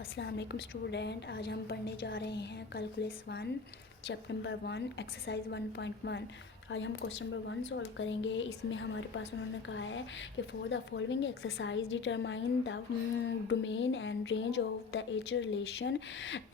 अस्सलाम वालेकुम स्टूडेंट। आज हम पढ़ने जा रहे हैं कैलकुलस 1 चैप्टर नंबर 1 एक्सरसाइज 1.1। आज हम क्वेश्चन नंबर 1 सॉल्व करेंगे। इसमें हमारे पास उन्होंने कहा है कि for the following exercise determine the domain and range of the H relation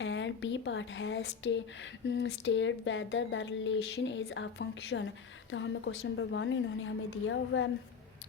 and B part has state whether the relation is a function. तो हमें क्वेश्चन नंबर 1 इन्होंने हमें दिया हुआ है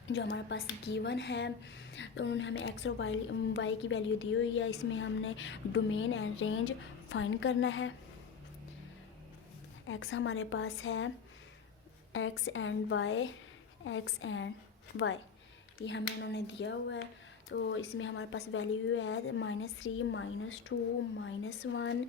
जो हमारे पास गिवन है। तो उन्होंने हमें एक्स और वाई की वैल्यू दी हुई है। इसमें हमने डोमेन एंड रेंज फाइंड करना है। एक्स हमारे पास है एक्स एंड वाई ये हमें उन्होंने दिया हुआ है। तो इसमें हमारे पास वैल्यू है -3 -2 -1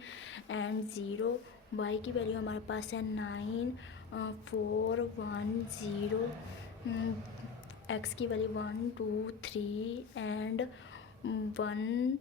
एंड 0। वाई की वैल्यू हमारे पास है 9 4 1 0। एक्स की वैल्यू 1 2 3 एंड 1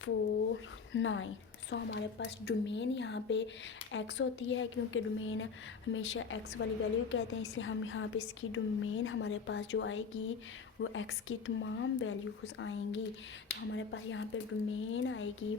4 9। सो हमारे पास डोमेन यहाँ पे एक्स होती है, क्योंकि डोमेन हमेशा एक्स वाली वैल्यू कहते हैं, इसलिए हम यहाँ पे इसकी डोमेन हमारे पास जो आएगी वो एक्स की तमाम वैल्यूज आएंगी। तो हमारे पास यहाँ पे डोमेन आएगी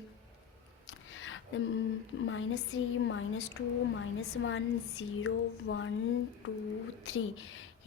-3 -2 -1 0 1 2 3।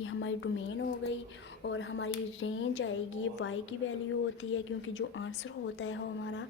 ये हमारी डोमेन हो गई। और हमारी रेंज आएगी, वाई की वैल्यू होती है, क्योंकि जो आंसर होता है वो हमारा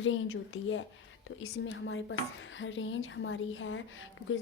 रेंज होती है। तो इसमें हमारे पास रेंज हमारी है, क्योंकि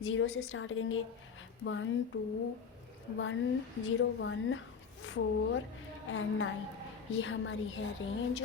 0 से स्टार्ट करेंगे 1 2 1 0 1 4 एंड 9। ये हमारी है रेंज।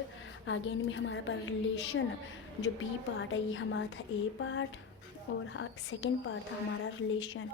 आगे इनमें हमारे पास रिलेशन जो बी पार्ट है ये हमारा था ए पार्ट, और सेकंड पार्ट था हमारा रिलेशन।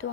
तो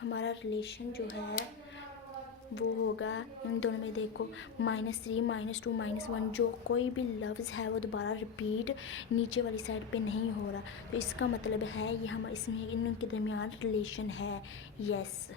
हमारा रिलेशन जो है वो होगा इन दोनों में। देखो -3 -2 -1 जो कोई भी लफ्ज़ है वो दोबारा रिपीट नीचे वाली साइड पे नहीं हो रहा। तो इसका मतलब है ये हम इसमें इनके दरमियान रिलेशन है। यस,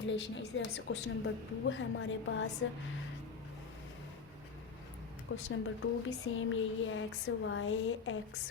रिलेशन है। इसी तरह से क्वेश्चन नंबर 2 है हमारे पास। क्वेश्चन नंबर 2 भी सेम यही है, एक्स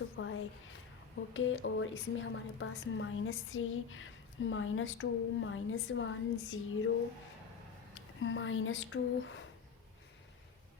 वाई ओके। और इसमें हमारे पास -3 -2 -1 0 -2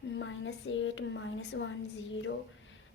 -8 -1 0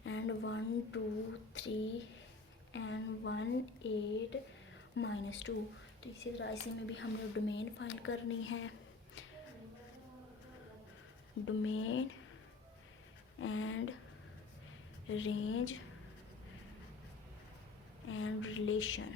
एंड 1 2 3 एंड 1 8 -2। तो इसी तरह इसी में भी हमें डोमेन फाइंड करनी है। Domain and range and relation,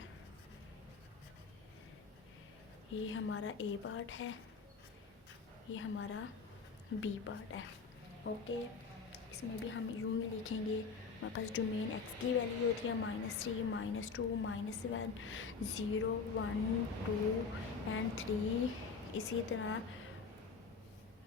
ये हमारा ए पार्ट है, ये हमारा बी पार्ट है ओके। इसमें भी हम यूँ ही लिखेंगे। हमारे पास डोमेन एक्स की वैल्यू होती है -3 -2 -1 0 1 2 एंड 3। इसी तरह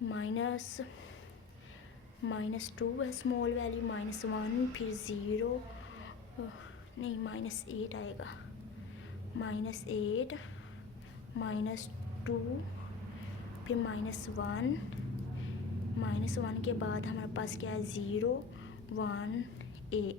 -2 है स्मॉल वैल्यू, -1 फिर 0 नहीं -8 आएगा, -8 -2 फिर -1 के बाद हमारे पास क्या है 0 1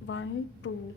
1 2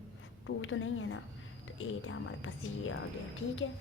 तो नहीं है ना, तो 8 है हमारे पास, ये आ गया ठीक है।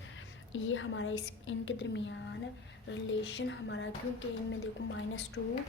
ये हमारा इनके दरमियान रिलेशन हमारा, क्योंकि इनमें देखो -2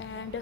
एंड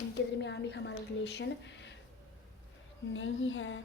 इनके दरमियान भी हमारा रिलेशन नहीं है,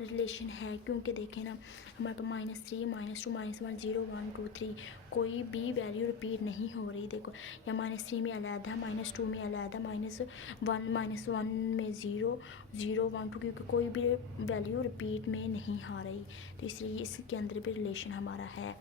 रिलेशन है, क्योंकि देखें ना हमारे पास -3 -2 -1 0 1 2 3 कोई भी वैल्यू रिपीट नहीं हो रही। देखो या -3 में अलहदा, -2 में अलहदा, -1 में 0 0 1 2, क्योंकि कोई भी वैल्यू रिपीट में नहीं आ रही, तो इसलिए इसके अंदर भी रिलेशन हमारा है।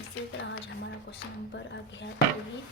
इसी तरह आज हमारा क्वेश्चन नंबर आगे है 3।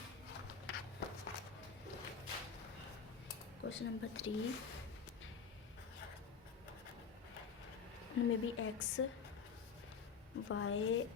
क्वेश्चन नंबर 3 में भी एक्स वाई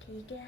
ठीक है।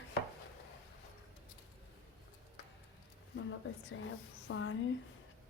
हमारे पास है 1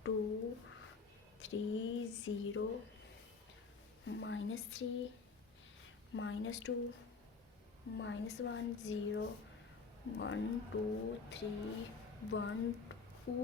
2 3 0 -3 -2 -1 0 1 2 3 1 2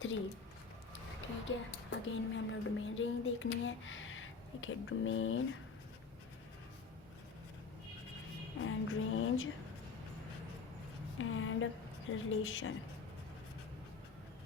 3 ठीक है। अगेन में हमने डोमेन रेंज देखनी है। देखिए डोमेन एंड रेंज रिलेशन,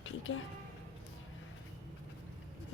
ठीक है।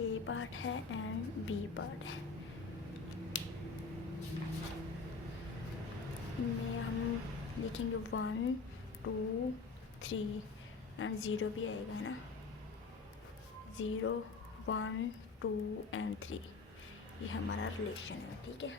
ए पार्ट है एंड बी पार्ट है। इनमें हम लिखेंगे 1 2 3 एंड 0 भी आएगा, है ना। 0 1 2 एंड 3, ये हमारा रिलेशन है, ठीक है।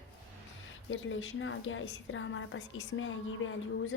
ये रिलेशन आ गया। इसी तरह हमारे पास इसमें आएगी वैल्यूज़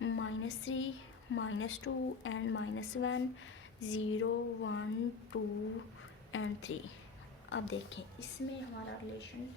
-3 -2 एंड -1, 0 1 2 एंड 3। अब देखें इसमें हमारा रिलेशन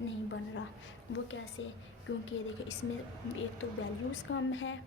नहीं बन रहा, वो कैसे? क्योंकि देखो इसमें एक तो वैल्यूज़ कम है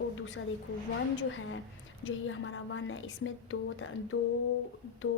और दूसरा देखो 1 जो है, जो ये हमारा 1 है, इसमें दो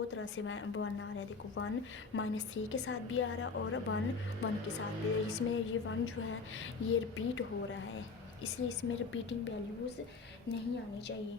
तरह से 1 आ रहा है। देखो 1 -3 के साथ भी आ रहा है और 1 1 के साथ भी। इसमें ये 1 जो है ये रिपीट हो रहा है, इसलिए इसमें रिपीटिंग वैल्यूज़ नहीं आनी चाहिए।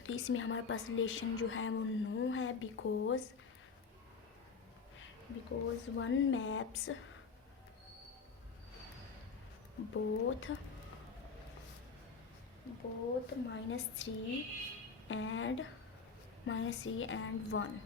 तो इसमें हमारे पास रिलेशन जो है वो नो है, बिकॉज 1 मैप्स बोथ -3 एंड -1,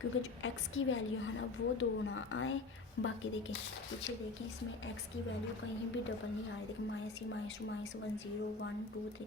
क्योंकि जो x की वैल्यू है ना वो दो ना आए। बाकी देखें पीछे देखें, इसमें x की वैल्यू कहीं भी डबल नहीं आ रही। देखिए -3 -2 -1 0 1 2 3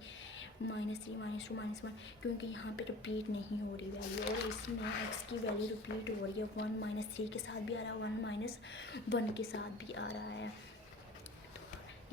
-3 -2 -1, क्योंकि यहाँ पे रिपीट नहीं हो रही वैल्यू, और इसमें x की वैल्यू रिपीट हो रही है। 1 -3 के साथ भी आ रहा है, 1 -1 के साथ भी आ रहा है,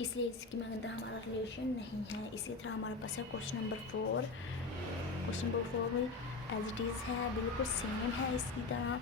इसलिए इसकी मतलब हमारा रिलेशन नहीं है। इसी तरह हमारे पास है क्वेश्चन नंबर 4। क्वेश्चन नंबर 4 में एज इट इज़ है, बिल्कुल सेम है इसकी तरह,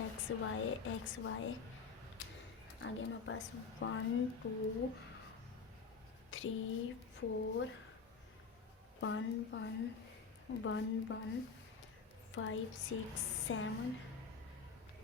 x y। आगे हमारे पास 1 2 3 4 1 1 1 1 5 6 7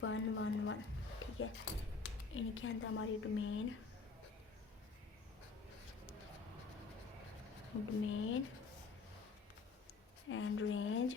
1 1 1, ठीक है। इनके अंदर हमारी domain and range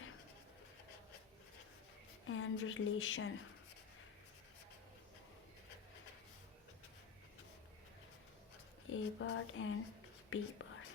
and relation, A part and B part,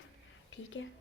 ठीक है।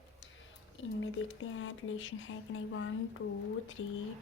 इनमें देखते हैं रिलेशन है कि नहीं। 1 2 3,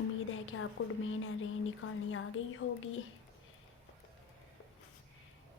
उम्मीद है कि आपको डोमेन एंड रेंज निकालनी आ गई होगी।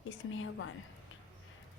इसमें है 1,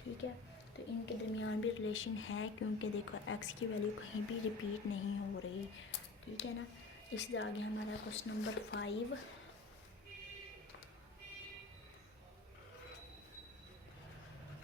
ठीक है। तो इनके दरमियान भी रिलेशन है, क्योंकि देखो x की वैल्यू कहीं भी रिपीट नहीं हो रही, ठीक है ना। इससे आगे हमारा question number 5।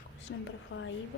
Question number 5,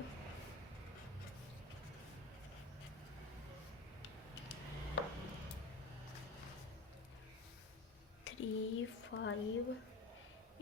3 5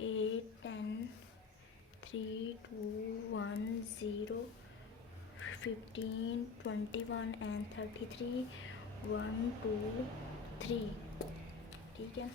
8 10 3 2 1 0 15 21 and 33 1 2 3, ठीक है।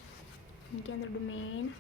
इनके अंदर डोमेन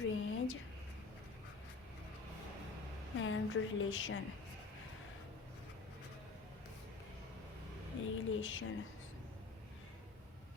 रेंज एंड रिलेशन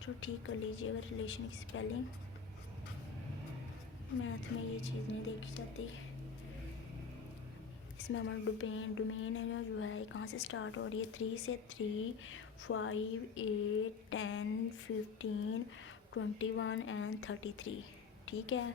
तो ठीक कर लीजिएगा रिलेशन की स्पेलिंग, मैथ में ये चीज़ नहीं देखी जाती। इसमें हमारा डोमेन है जो है कहाँ से स्टार्ट हो रही है, 3 से 3 5 8 10 15 21 एंड 33, ठीक है।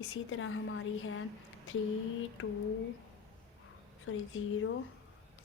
इसी तरह हमारी है 0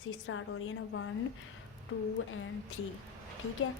से स्टार्ट हो रही है ना, 1 2 एंड 3, ठीक है।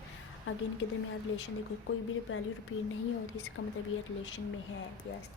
आगे इनके दरमियान रिलेशन देखो, कोई भी वैल्यू रिपीट नहीं होती, इसका मतलब ये रिलेशन में है। यस,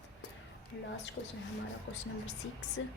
लास्ट क्वेश्चन हमारा क्वेश्चन नंबर 6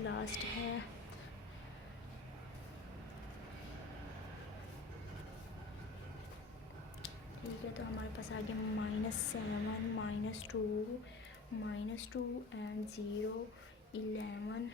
लास्ट है। ठीक है, तो हमारे पास आ गया -7 -2 and 0 11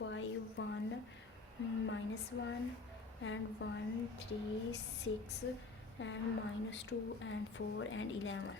5 1 -1 and 1 3 6 and -2 and 4 and 11,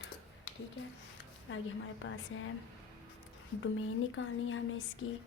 ठीक है। आगे हमारे पास है डोमेन निकालनी है हमें, इसकी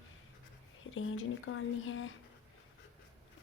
रेंज निकालनी है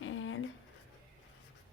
एंड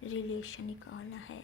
रिलेशन निकालना है,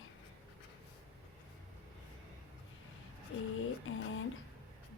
ए एंड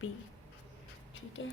बी, ठीक है।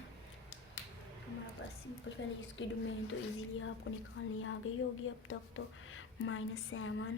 सिंपल वाली इसकी डोमेन तो इजीली आपको निकालनी आ गई होगी अब तक। तो -7,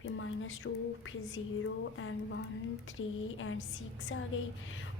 फिर -2, फिर 0 एंड 1, 3 एंड 6 आ गई।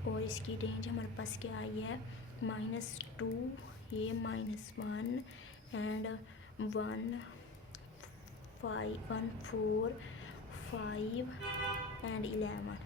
और इसकी रेंज हमारे पास क्या आई है, -2, ये -1 एंड 1, 4, 5 एंड 11।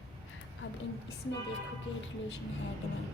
अब इसमें देखो कि रिलेशन है कि नहीं।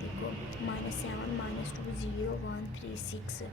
देखो -7, -2, 0, 1, 3, 6।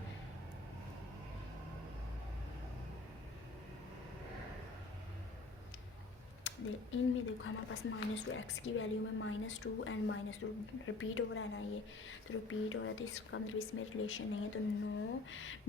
इनमें देखो हमारे पास -2 एक्स की वैल्यू में -2 एंड -2 रिपीट हो रहा है ना, ये तो रिपीट हो रहा है, तो इसका मतलब इसमें रिलेशन नहीं है, तो no,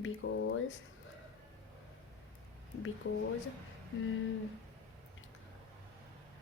because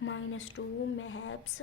-2 maps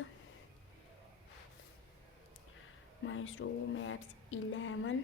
11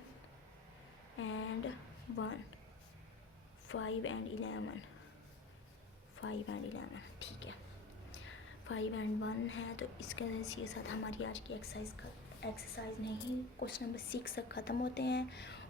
and 1, 5 and 11, ठीक है। 5 एंड 1 है, तो इसके साथ हमारी आज की एक्सरसाइज नहीं, क्वेश्चन नंबर 6 तक ख़त्म होते हैं।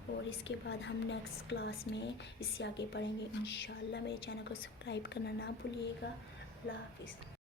और इसके बाद हम नेक्स्ट क्लास में इससे आगे पढ़ेंगे इंशाल्लाह। मेरे चैनल को सब्सक्राइब करना ना भूलिएगा। अल्लाह हाफिज़।